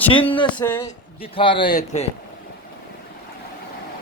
चिन्ह से दिखा रहे थे।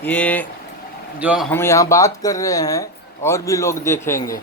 ये जो हम यहाँ बात कर रहे हैं और भी लोग देखेंगे।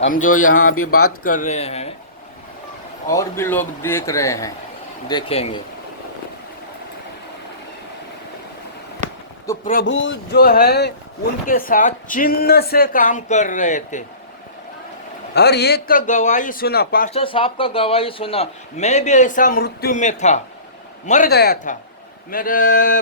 हम जो यहाँ अभी बात कर रहे हैं और भी लोग देख रहे हैं, देखेंगे। तो प्रभु जो है उनके साथ चिन्ह से काम कर रहे थे। हर एक का गवाही सुना, पास्टर साहब का गवाही सुना। मैं भी ऐसा मृत्यु में था, मर गया था। मेरे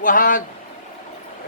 वहाँ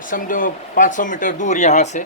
समझो 500 मीटर दूर यहाँ से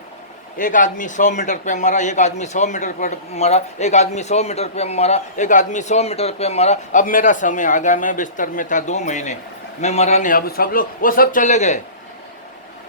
एक आदमी 100 मीटर पे मरा, एक आदमी 100 मीटर पर मरा, एक आदमी 100 मीटर पे मरा, एक आदमी 100 मीटर पे मरा। अब मेरा समय आ गया, मैं बिस्तर में था 2 महीने, मैं मरा नहीं। अब सब लोग वो सब चले गए,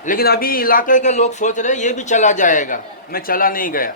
लेकिन अभी इलाके के लोग सोच रहे ये भी चला जाएगा। मैं चला नहीं गया।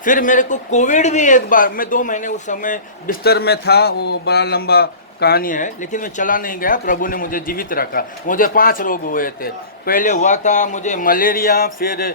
फिर मेरे को कोविड भी एक बार, मैं 2 महीने उस समय बिस्तर में था, वो बड़ा लंबा कहानी है, लेकिन मैं चला नहीं गया। प्रभु ने मुझे जीवित रखा। मुझे 5 रोग हुए थे। पहले हुआ था मुझे मलेरिया, फिर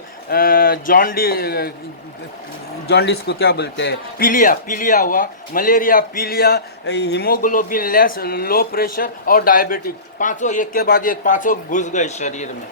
जॉन्डिस को क्या बोलते हैं, पीलिया हुआ, मलेरिया, पीलिया, हीमोग्लोबिन लेस, लो प्रेशर और डायबिटिक। 5 एक के बाद एक 5 घुस गए शरीर में।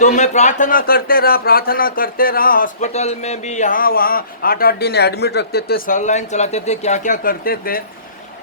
तो मैं प्रार्थना करते रहा। हॉस्पिटल में भी यहाँ वहाँ 8-8 दिन एडमिट रखते थे, सलाइन चलाते थे, क्या क्या करते थे।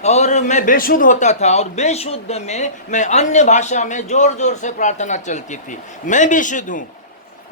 और मैं बेशुद्ध होता था, और बेशुद्ध में मैं अन्य भाषा में जोर जोर से प्रार्थना चलती थी। मैं भी शुद्ध हूँ,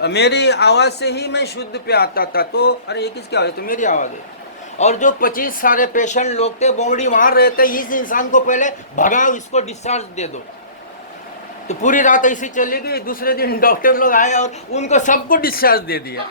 मेरी आवाज़ से ही मैं शुद्ध पे आता था। तो अरे ये किसकी आवाज़ है? तो मेरी आवाज़ है। और जो 25 सारे पेशेंट लोग थे, बोंगड़ी मार रहे थे, इस इंसान को पहले भगाओ, इसको डिस्चार्ज दे दो। तो पूरी रात ऐसी चली गई। दूसरे दिन डॉक्टर लोग आए और उनको सबको डिस्चार्ज दे दिया।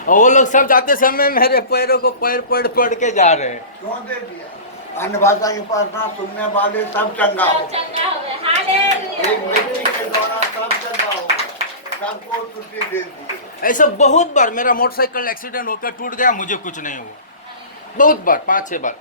और वो लोग सब जाते समय मेरे पैरों को पैर पढ़ के जा रहे हैं। क्यों दे दिया? अन्य भाषा की प्रार्थना सुनने वाले सब चंगा हो, एक व्यक्ति के द्वारा सब चंगा हो, सबको छुट्टी दे दी। ऐसा बहुत बार मेरा मोटरसाइकिल एक्सीडेंट होकर टूट गया, मुझे कुछ नहीं हुआ। बहुत बार, 5-6 बार।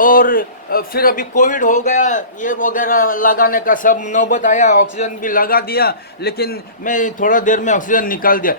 और फिर अभी कोविड हो गया, ये वगैरह लगाने का सब नौबत आया, ऑक्सीजन भी लगा दिया, लेकिन मैं थोड़ा देर में ऑक्सीजन निकाल दिया।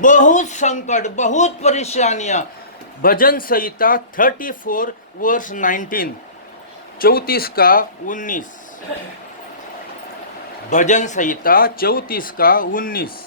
बहुत संकट, बहुत परेशानियां। भजन संहिता 34 वर्स 19, 34 का 19। भजन संहिता 34 का 19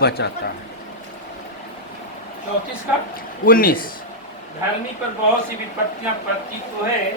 बचाता है। 34 का 19। धर्मी पर बहुत सी विपत्तियां पड़ती तो है,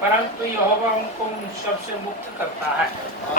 परंतु यहोवा उनको उन सब से मुक्त करता है।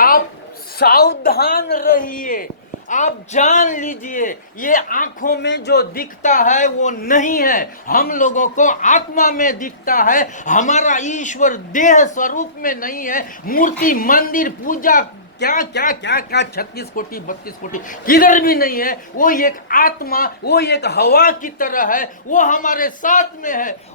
आप सावधान रहिए, आप जान लीजिए, ये आंखों में जो दिखता है वो नहीं है, हम लोगों को आत्मा में दिखता है। हमारा ईश्वर देह स्वरूप में नहीं है। मूर्ति, मंदिर, पूजा, क्या क्या क्या क्या 36 कोटि 32 कोटि किधर भी नहीं है। वो एक आत्मा, वो एक हवा की तरह है, वो हमारे साथ में है।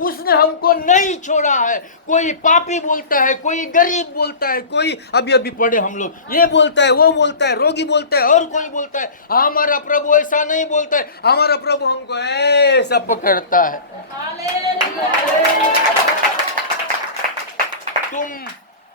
उसने हमको नहीं छोड़ा है। कोई पापी बोलता है, कोई गरीब बोलता है, कोई अभी पढ़े हम लोग, ये बोलता है, वो बोलता है, रोगी बोलता है, और कोई बोलता है। हमारा प्रभु ऐसा नहीं बोलता है। हमारा प्रभु हमको ऐसा पकड़ता है।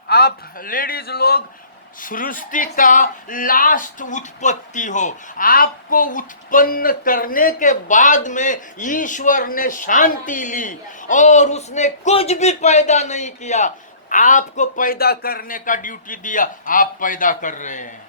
आप लेडीज लोग सृष्टि का लास्ट उत्पत्ति हो। आपको उत्पन्न करने के बाद में ईश्वर ने शांति ली और उसने कुछ भी पैदा नहीं किया। आपको पैदा करने का ड्यूटी दिया, आप पैदा कर रहे हैं।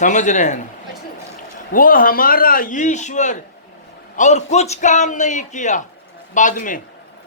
समझ रहे हैं ना? वो हमारा ईश्वर और कुछ काम नहीं किया बाद में,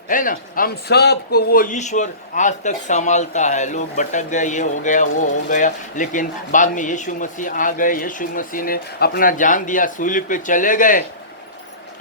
है ना। हम सबको वो ईश्वर आज तक संभालता है। लोग भटक गए, ये हो गया, वो हो गया, लेकिन बाद में यीशु मसीह आ गए। यीशु मसीह ने अपना जान दिया, सूली पे चले गए,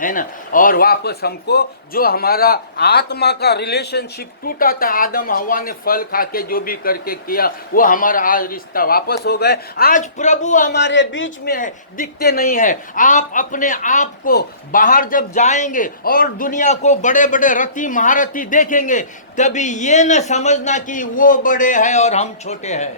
है ना। और वापस हमको जो हमारा आत्मा का रिलेशनशिप टूटा था, आदम हवा ने फल खा के जो भी करके किया, वो हमारा आज रिश्ता वापस हो गए। आज प्रभु हमारे बीच में है, दिखते नहीं है। आप अपने आप को बाहर जब जाएंगे और दुनिया को बड़े बड़े रथी महारथी देखेंगे, तभी ये न समझना कि वो बड़े हैं और हम छोटे हैं।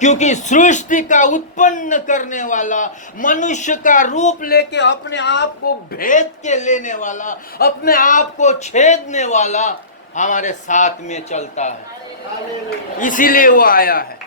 क्योंकि सृष्टि का उत्पन्न करने वाला, मनुष्य का रूप लेके अपने आप को भेद के लेने वाला, अपने आप को छेदने वाला हमारे साथ में चलता है। इसीलिए वो आया है।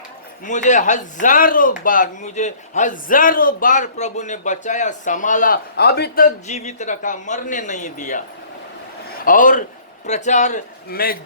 मुझे हजारों बार प्रभु ने बचाया, संभाला, अभी तक जीवित रखा, मरने नहीं दिया। और प्रचार में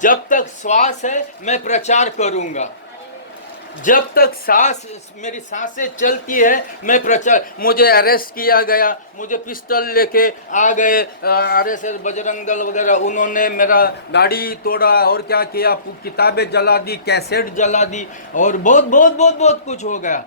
जब तक श्वास है मैं प्रचार करूंगा, जब तक मेरी सांसें चलती है मैं प्रचार। मुझे अरेस्ट किया गया, मुझे पिस्टल लेके आ गए RSS बजरंग दल वगैरह, उन्होंने मेरा गाड़ी तोड़ा और क्या किया, किताबें जला दी, कैसेट जला दी और बहुत कुछ हो गया।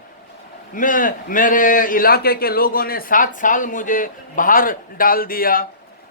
मेरे इलाके के लोगों ने 7 साल मुझे बाहर डाल दिया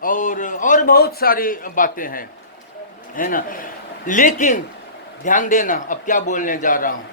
और बहुत सारी बातें हैं, है ना। लेकिन ध्यान देना, अब क्या बोलने जा रहा हूं।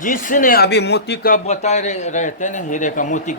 जिसने अभी मोती का बता रहे थे ना, हीरे का मोती,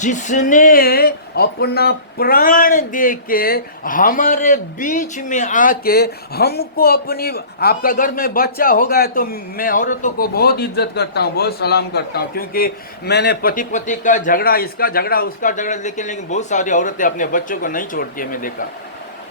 जिसने अपना प्राण दे के हमारे बीच में आके हमको अपनी, आपका घर में बच्चा हो गया तो मैं औरतों को बहुत इज्जत करता हूँ, बहुत सलाम करता हूँ, क्योंकि मैंने पति का झगड़ा, इसका झगड़ा, उसका झगड़ा, लेकिन बहुत सारी औरतें अपने बच्चों को नहीं छोड़ती है। मैं देखा,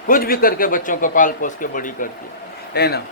कुछ भी करके बच्चों को पाल पोस के बड़ी करती है ना।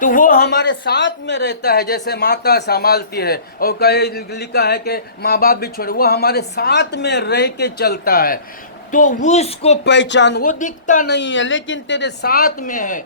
तो वो हमारे साथ में रहता है, जैसे माता संभालती है, और कहीं लिखा है कि माँ बाप भी छोड़े, वो हमारे साथ में रह के चलता है। तो उसको पहचान, वो दिखता नहीं है लेकिन तेरे साथ में है।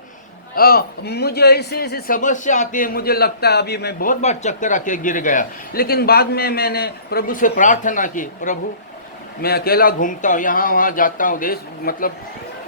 मुझे ऐसी समस्या आती है, मुझे लगता है अभी मैं बहुत बार चक्कर आके गिर गया, लेकिन बाद में मैंने प्रभु से प्रार्थना की, प्रभु मैं अकेला घूमता हूँ, यहाँ वहाँ जाता हूँ, देश मतलब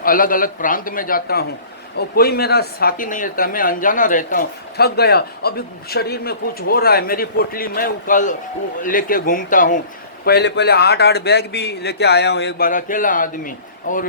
अलग अलग प्रांत में जाता हूँ और कोई मेरा साथी नहीं रहता, मैं अनजाना रहता हूँ, थक गया, अभी शरीर में कुछ हो रहा है, मेरी पोटली मैं कल लेके घूमता हूँ। पहले 8 बैग भी लेके आया हूँ, एक बार अकेला आदमी, और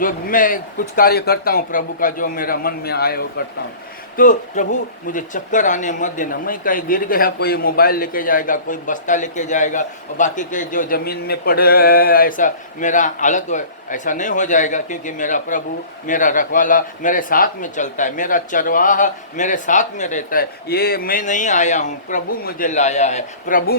जो मैं कुछ कार्य करता हूँ प्रभु का, जो मेरा मन में आए वो करता हूँ। तो प्रभु मुझे चक्कर आने मत देना, मैं कहीं गिर गया, कोई मोबाइल लेके जाएगा, कोई बस्ता लेके जाएगा और बाकी के जो ज़मीन में पड़े, ऐसा मेरा हालत ऐसा नहीं हो जाएगा, क्योंकि मेरा प्रभु, मेरा रखवाला मेरे साथ में चलता है, मेरा चरवाहा मेरे साथ में रहता है। ये मैं नहीं आया हूँ, प्रभु मुझे लाया है, प्रभु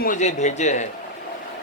मुझे भेजे है।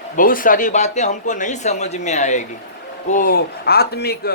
बहुत सारी बातें हमको नहीं समझ में आएगी, वो आत्मिक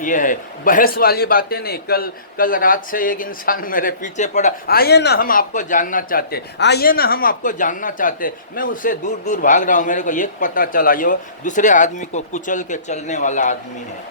ये है, बहस वाली बातें नहीं। कल रात से एक इंसान मेरे पीछे पड़ा, आइए ना हम आपको जानना चाहते, आइए ना हम आपको जानना चाहते। मैं उससे दूर दूर भाग रहा हूँ, मेरे को ये पता चला ये दूसरे आदमी को कुचल के चलने वाला आदमी है।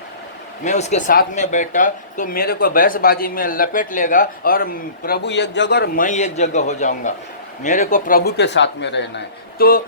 मैं उसके साथ में बैठा तो मेरे को बहसबाजी में लपेट लेगा और प्रभु एक जगह और मैं एक जगह हो जाऊंगा। मेरे को प्रभु के साथ में रहना है। तो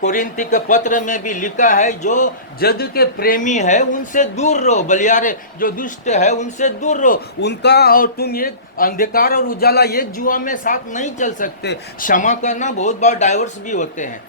कोरिन्थी के पत्र में भी लिखा है, जो जग के प्रेमी है उनसे दूर रहो, बलियारे जो दुष्ट है उनसे दूर रहो, उनका और तुम एक अंधकार और उजाला एक जुआ में साथ नहीं चल सकते। क्षमा करना, बहुत बार डाइवोर्स भी होते हैं,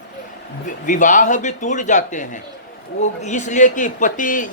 विवाह भी टूट जाते हैं, वो इसलिए कि पति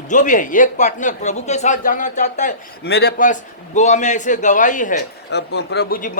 जो भी है, एक पार्टनर प्रभु के साथ जाना चाहता है। मेरे पास गोवा में ऐसे गवाही है, प्रभु जी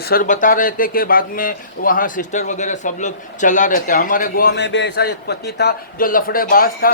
सर बता रहे थे कि बाद में वहाँ सिस्टर वगैरह सब लोग चला रहते हैं। हमारे गोवा में भी ऐसा एक पति था जो लफड़ेबाज था,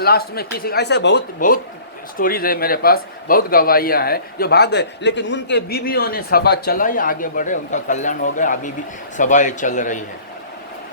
लास्ट में किसी ऐसे बहुत स्टोरीज है मेरे पास, बहुत गवाहियाँ हैं जो भाग गए, लेकिन उनके बीवियों ने सभा चलाई, आगे बढ़े, उनका कल्याण हो गया, अभी भी सभाएँ चल रही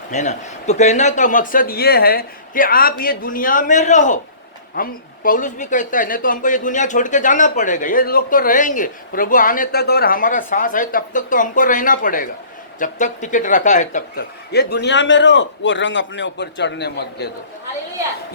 है ना। तो कहने का मकसद ये है कि आप ये दुनिया में रहो। हम पौलुस भी कहता है, नहीं तो हमको ये दुनिया छोड़ के जाना पड़ेगा। ये लोग तो रहेंगे प्रभु आने तक, और हमारा सांस है तब तक तो हमको रहना पड़ेगा, जब तक टिकट रखा है तब तक। ये दुनिया में रहो, वो रंग अपने ऊपर चढ़ने मत दे दो।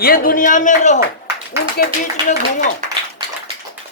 ये दुनिया में रहो, उनके बीच में घूमो,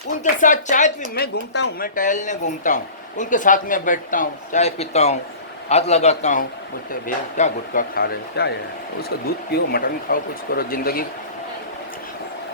उनके साथ चाय पी। मैं घूमता हूँ, मैं टहलने घूमता हूँ, उनके साथ में बैठता हूँ, चाय पीता हूँ, हाथ लगाता हूँ। बोलते भैया क्या गुटखा खा रहे हो, क्या है, उसका दूध पियो, मटन खाओ, कुछ करो जिंदगी।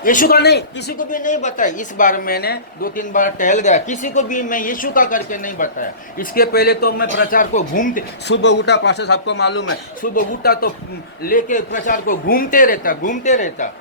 यीशु का नहीं, किसी को भी नहीं बताया। इस बार मैंने 2-3 बार टहल गया, किसी को भी मैं यीशु का करके नहीं बताया। इसके पहले तो मैं प्रचार को घूमते, सुबह उठा, पास्टर साहब को मालूम है, सुबह उठा तो लेके प्रचार को घूमते रहता।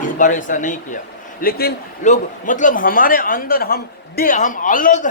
इस बार ऐसा नहीं किया। लेकिन लोग मतलब हमारे अंदर हम अलग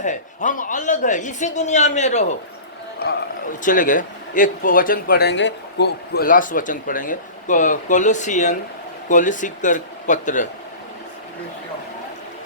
है, इसी दुनिया में रहो। चले गए, एक वचन पढ़ेंगे, लास्ट वचन पढ़ेंगे, कोलोसी कर पत्र,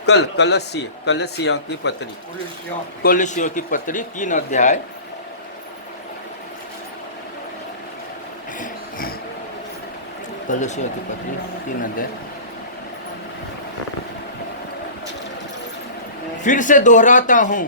कलसियों की पत्री, कोलोसियों की पत्री 3 अध्याय, कोलोसियों की पत्री 3 अध्याय फिर से दोहराता हूं,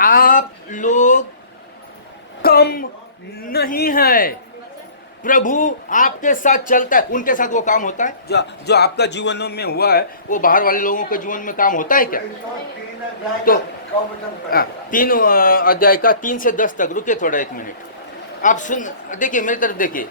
आप लोग कम नहीं है। प्रभु आपके साथ चलता है। उनके साथ वो काम होता है जो आपका जीवन में हुआ है, वो बाहर वाले लोगों के जीवन में काम होता है क्या? तो 3 अध्याय का 3 से 10 तक, रुके थोड़ा 1 मिनट। आप सुन, देखिए मेरी तरफ देखिए,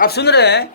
आप सुन रहे हैं?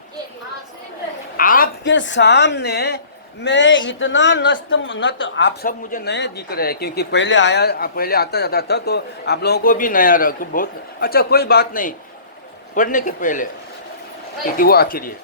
आपके सामने मैं इतना नत, आप सब मुझे नए दिख रहे हैं, क्योंकि पहले आता जाता था तो आप लोगों को भी नया रहा, तो बहुत अच्छा, कोई बात नहीं, पढ़ने के पहले, क्योंकि वो आखिरी है।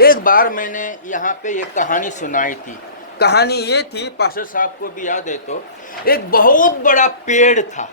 एक बार मैंने यहाँ पे एक कहानी सुनाई थी। कहानी ये थी, पास्टर साहब को भी याद है, तो एक बहुत बड़ा पेड़ था,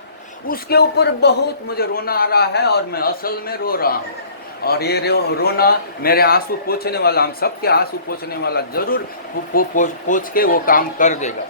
उसके ऊपर बहुत मुझे रोना आ रहा है और मैं असल में रो रहा हूँ, और ये रोना मेरे आंसू पोंछने वाला, हम सबके आंसू पोंछने वाला जरूर पोंछ के वो काम कर देगा।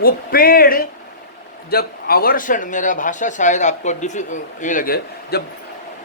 वो पेड़ जब अवर्षण, मेरा भाषा शायद आपको ये लगे, जब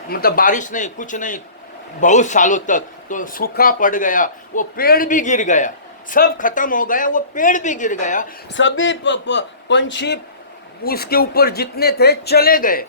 मतलब बारिश नहीं, कुछ नहीं, बहुत सालों तक, तो सूखा पड़ गया, वो पेड़ भी गिर गया, सब खत्म हो गया, वो पेड़ भी गिर गया, सभी पंछी उसके ऊपर जितने थे चले गए,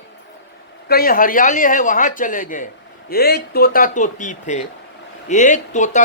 कहीं हरियाली है वहां चले गए। एक तोता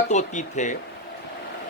तोती थे,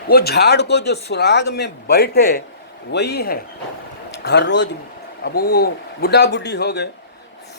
वो झाड़ को जो सुराग में बैठे वही है हर रोज। अब वो बुढ़ा बुढ़ी हो गए,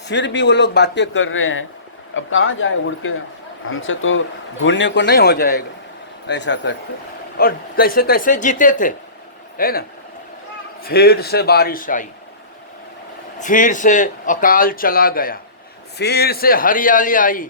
फिर भी वो लोग बातें कर रहे हैं, अब कहाँ जाए उड़ के, हमसे तो ढूंढने को नहीं हो जाएगा, ऐसा करते, और कैसे कैसे जीते थे, है ना। फिर से बारिश आई, फिर से अकाल चला गया, फिर से हरियाली आई।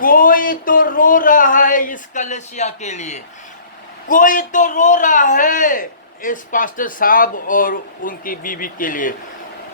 कोई तो रो रहा है इस कलेसिया के लिए, कोई तो रो रहा है इस पास्टर साहब और उनकी बीवी के लिए,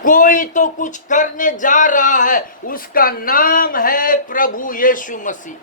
कोई तो कुछ करने जा रहा है, उसका नाम है प्रभु यीशु मसीह,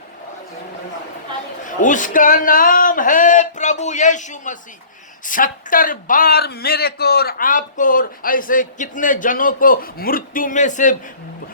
उसका नाम है प्रभु यीशु मसीह। 70 बार मेरे को और आपको और ऐसे कितने जनों को मृत्यु में से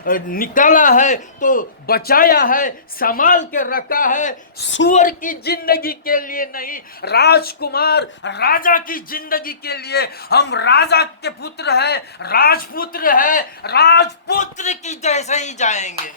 निकाला है, तो बचाया है, संभाल के रखा है, सुअर की जिंदगी के लिए नहीं, राजकुमार राजा की जिंदगी के लिए। हम राजा के पुत्र है, राजपुत्र है, राजपुत्र की जैसे ही जाएंगे,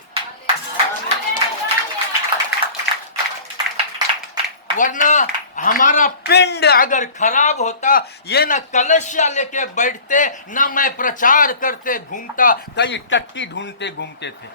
वरना हमारा पिंड अगर खराब होता, ये न कलशिया लेके बैठते, न मैं प्रचार करते घूमता, कई टट्टी ढूंढते घूमते थे,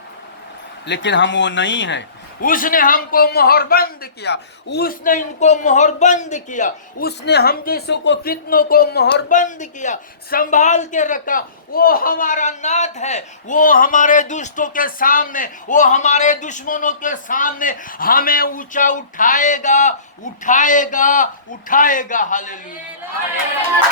लेकिन हम वो नहीं है। उसने हमको मोहरबंद किया, उसने इनको मोहरबंद किया, उसने हम जैसों को कितनों को मोहरबंद किया, संभाल के रखा। वो हमारा नाथ है, वो हमारे दुष्टों के सामने, वो हमारे दुश्मनों के सामने हमें ऊंचा उठाएगा, उठाएगा, उठाएगा, हालेलुया,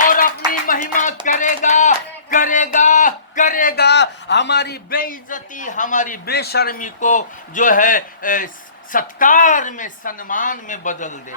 और अपनी महिमा करेगा, करेगा, करेगा। हमारी बेइज्जती, हमारी बेशर्मी को जो है सत्कार में, सम्मान में बदल दे।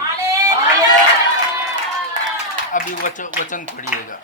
अभी वचन पढ़िएगा,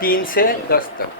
3 से 10 तक।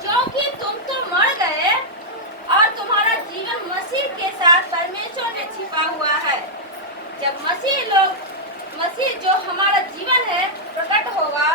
क्योंकि तुम तो मर गए और तुम्हारा जीवन मसीह के साथ परमेश्वर में छिपा हुआ है। जब मसीह जो हमारा जीवन है प्रकट होगा,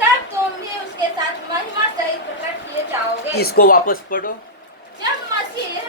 तब तुम भी उसके साथ महिमा सहित प्रकट किए जाओगे। इसको वापस पढ़ो। जब मसीह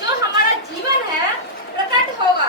जो हमारा जीवन है प्रकट होगा,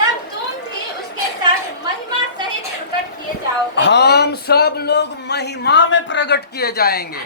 तब तुम भी उसके साथ महिमा सहित प्रकट किए जाओगे। हम सब लोग महिमा में प्रकट किए जाएंगे।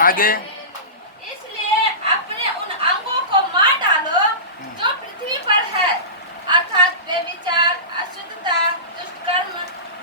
आगे, इसलिए अपने उन अंगों को मार डालो जो पृथ्वी पर है, अर्थात व्यभिचार, अशुद्धता, दुष्कर्म,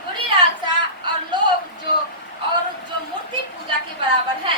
बुरी लालसा और लोभ, जो मूर्ति पूजा के बराबर है।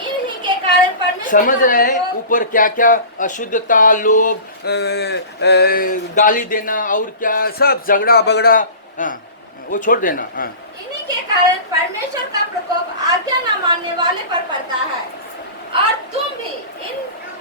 इन्हीं के कारण परमेश्वर समझ रहे हैं ऊपर क्या क्या, अशुद्धता, लोभ, गाली देना और क्या, सब झगड़ा बगड़ा, वो छोड़ देना। इन्हीं के कारण परमेश्वर का प्रकोप आज्ञा न मानने वाले पर पड़ता है। और तुम भी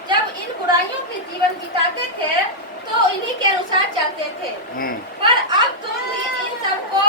जब इन बुराइयों के जीवन बिताते थे तो इन्हीं के अनुसार चलते थे, पर अब तुम भी इन सबको,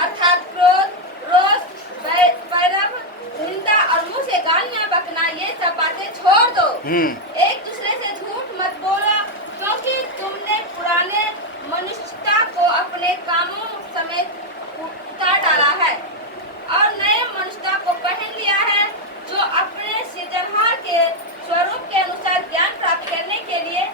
अर्थात क्रोध, रोष, वैरव, निंदा और मुंह से गालियां बकना, ये सब बातें छोड़ दो। एक दूसरे से झूठ मत बोलो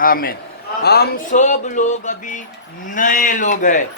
आमीन। हम सब लोग अभी नए लोग हैं।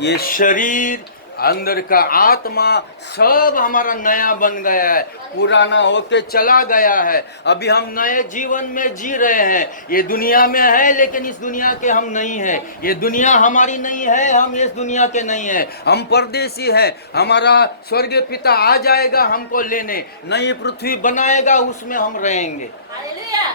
ये शरीर, अंदर का आत्मा सब हमारा नया बन गया है, पुराना होके चला गया है। अभी हम नए जीवन में जी रहे हैं। ये दुनिया में है लेकिन इस दुनिया के हम नहीं हैं। ये दुनिया हमारी नहीं है, हम इस दुनिया के नहीं हैं। हम परदेसी हैं। हमारा स्वर्गीय पिता आ जाएगा हमको लेने, नई पृथ्वी बनाएगा, उसमें हम रहेंगे।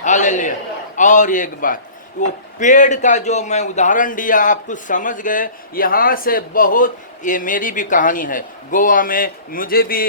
हालेलुया। और एक बात, वो पेड़ का जो मैं उदाहरण दिया आप कुछ समझ गए। यहाँ से बहुत, ये मेरी भी कहानी है। गोवा में मुझे भी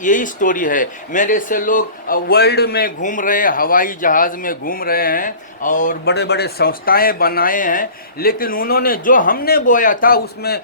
यही स्टोरी है। मेरे से लोग वर्ल्ड में घूम रहे हैं, हवाई जहाज़ में घूम रहे हैं और बड़े बड़े संस्थाएं बनाए हैं, लेकिन उन्होंने जो हमने बोया था उसमें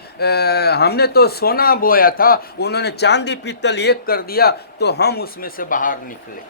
हमने तो सोना बोया था, उन्होंने चांदी पीतल एक कर दिया, तो हम उसमें से बाहर निकले।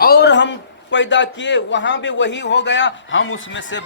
और हम पैदा किए, वहाँ भी वही हो गया, हम उसमें से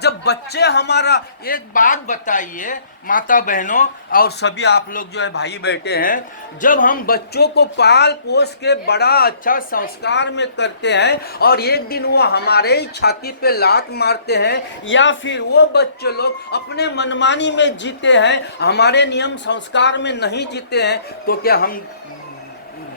जब बच्चे हमारा, एक बात बताइए माता बहनों और सभी आप लोग जो है भाई बैठे हैं, जब हम बच्चों को पाल पोस के बड़ा अच्छा संस्कार में करते हैं और एक दिन वो हमारे ही छाती पे लात मारते हैं, या फिर वो बच्चे लोग अपने मनमानी में जीते हैं, हमारे नियम संस्कार में नहीं जीते हैं, तो क्या हम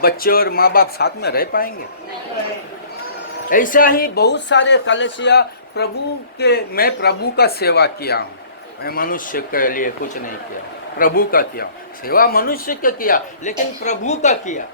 बच्चे और माँ बाप साथ में रह पाएंगे? ऐसा ही बहुत सारे कलेसिया मैं प्रभु का सेवा किया हूँ। मैं मनुष्य के लिए कुछ नहीं किया, प्रभु का किया। सेवा मनुष्य के किया लेकिन प्रभु का किया।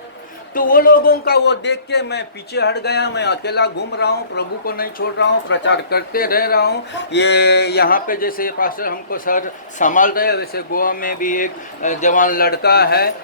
तो वो लोगों का वो देख के मैं पीछे हट गया। मैं अकेला घूम रहा हूँ, प्रभु को नहीं छोड़ रहा हूँ, प्रचार करते रह रहा हूँ। ये यहाँ पे जैसे पास्टर हमको सर संभाल रहे, वैसे गोवा में भी एक जवान लड़का है,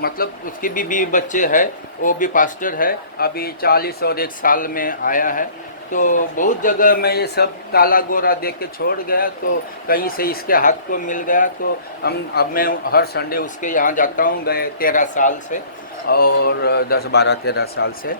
मतलब उसकी भी बच्चे है, वो भी पास्टर है, अभी 40 और 1 साल में आया है। तो बहुत जगह मैं ये सब काला गोरा देख के छोड़ गया, तो कहीं से इसके हाथ को मिल गया, तो अब मैं हर संडे उसके यहाँ जाता हूँ, गए 13 साल से, और 10, 12, 13 साल से,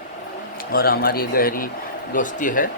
और हमारी गहरी दोस्ती है।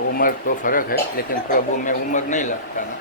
उम्र तो फ़र्क है लेकिन प्रभु में उम्र नहीं लगता ना।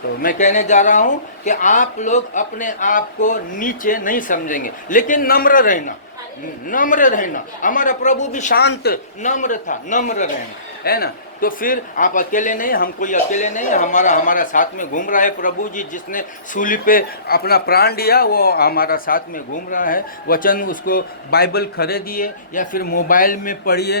तो मैं कहने जा रहा हूँ कि आप लोग अपने आप को नीचे नहीं समझेंगे, लेकिन नम्र रहना, नम्र रहना। हमारा प्रभु भी शांत नम्र था, नम्र रहना, है ना। तो फिर आप अकेले नहीं, हम कोई अकेले नहीं, हमारा साथ में घूम रहा है प्रभु जी, जिसने सूली पे अपना प्राण दिया, वो हमारा साथ में घूम रहा है। वचन उसको बाइबल खरीदिए या फिर मोबाइल में पढ़िए,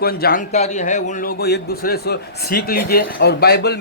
कौन जानकारी है उन लोगों, एक दूसरे से सीख लीजिए और बाइबल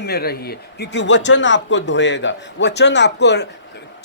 में रहिए, क्योंकि वचन आपको धोएगा, वचन आपको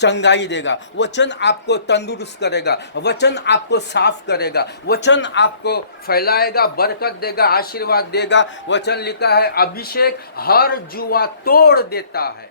चंगाई देगा, वचन आपको तंदुरुस्त करेगा, वचन आपको साफ करेगा, वचन आपको फैलाएगा, बरकत देगा, आशीर्वाद देगा। वचन लिखा है, अभिषेक हर जुआ तोड़ देता है।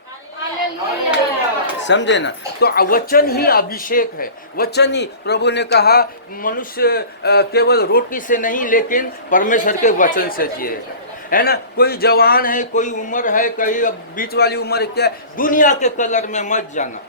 समझे ना। तो वचन ही अभिषेक है, वचन ही। प्रभु ने कहा मनुष्य केवल रोटी से नहीं लेकिन परमेश्वर के वचन से जिएगा, है ना। कोई जवान है, कोई उम्र है, कहीं बीच वाली उम्र है, क्या दुनिया के कलर में मत जाना,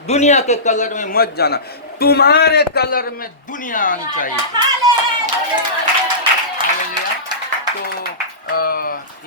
दुनिया के कलर में मत जाना, तुम्हारे कलर में दुनिया आनी चाहिए। तो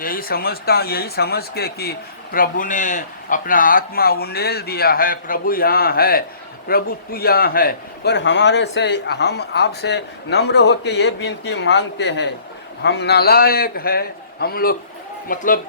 यही समझ के कि प्रभु ने अपना आत्मा उंडेल दिया है, प्रभु यहाँ है, प्रभु तू यहाँ है। पर हमारे से, हम आपसे नम्र होकर ये विनती मांगते हैं, हम नालायक है, हम लोग मतलब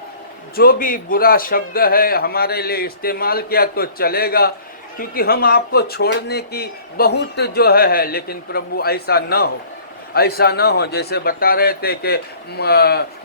जो भी बुरा शब्द है हमारे लिए इस्तेमाल किया तो चलेगा, क्योंकि हम आपको छोड़ने की बहुत जो है, लेकिन प्रभु ऐसा न हो, ऐसा न हो। जैसे बता रहे थे कि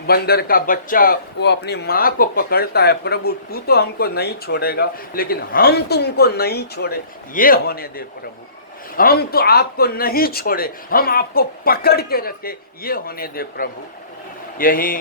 बंदर का बच्चा वो अपनी माँ को पकड़ता है, प्रभु तू तो हमको नहीं छोड़ेगा, लेकिन हम तुमको नहीं छोड़े, ये होने दे प्रभु। हम तो आपको नहीं छोड़े, हम आपको पकड़ के रखे, ये होने दे प्रभु। यही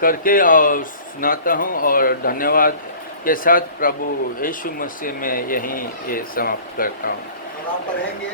करके और सुनाता हूँ और धन्यवाद के साथ प्रभु यीशु मसीह में यहीं ये समाप्त करता हूँ।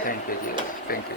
Thank you ji, thank you.